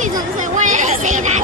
Please don't say, why did I say that?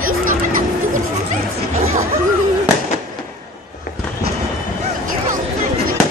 You stop at that stupid treasure. You're all kinds of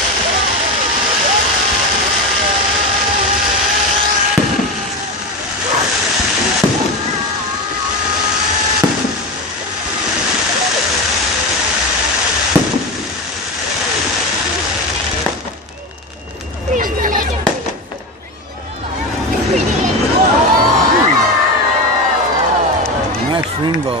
nice rainbow.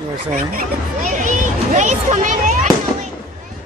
You were saying? Ray's coming. I know it.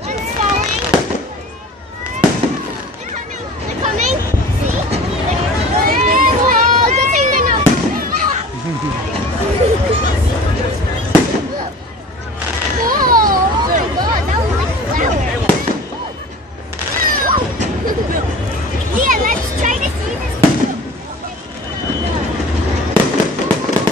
One's falling. They're coming. They're coming. See? Oh, good thing they're not. Whoa! Oh my God, that was like a flower. Yeah, let's try to see this.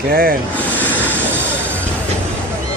כן.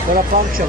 כל הפארק שם.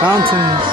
Fountains.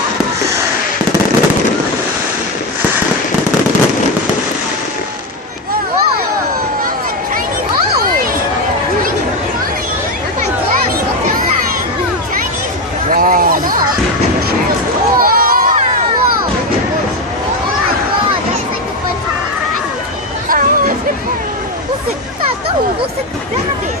Looks like a rabbit.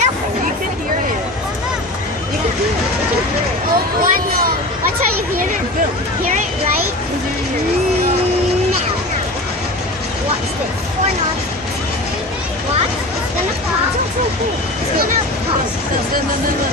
Nothing. You can hear it. You can hear it. Watch how you hear it. Hear it, right? Now. Watch this. Or not. Watch. It's gonna pop. It's gonna pop.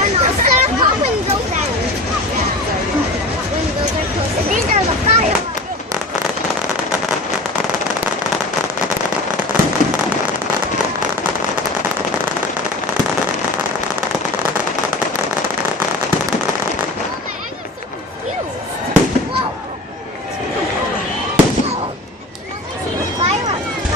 Or not. It's gonna pop when it goes down. When those are close. These are the fireworks.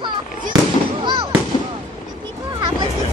coffee. Do people have like this